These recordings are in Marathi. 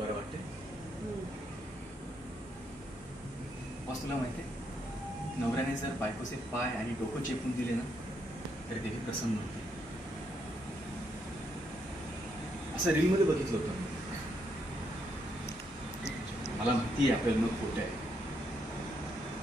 बरं वाटते. मस्त. तुला माहिती आहे, नवऱ्याने जर बायकोचे पाय आणि डोकं चेपून दिले ना तर देवी प्रसन्न होते. असं रीलमध्ये बघितलं होतं. मला माहिती आहे आपल्याला मग खोटं आहे,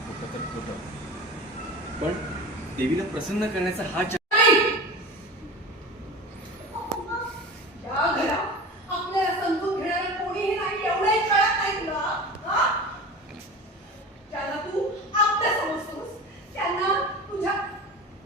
खोटं तर खोटं, पण देवीला प्रसन्न करण्याचा हा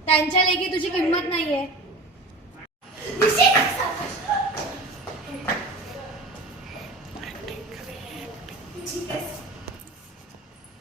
त्यांच्या लेखी तुझी किंमत नाहीये.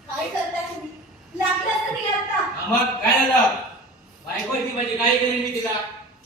काय करताय तुम्ही? लागलं असतं की आता. मग काय झालं? बायको ती म्हणजे काय करेन मी तिला?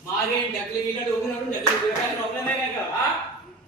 मारेन, ढकलेन, तिला डोकं नडून ढकलेन. तुला काय प्रॉब्लेम आहे का? हा?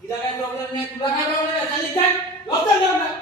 तिला काय प्रॉब्लेम नाही, तुला काय प्रॉब्लेम आहे? चालेल चल, लवकर जाऊ ना.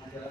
माझ्या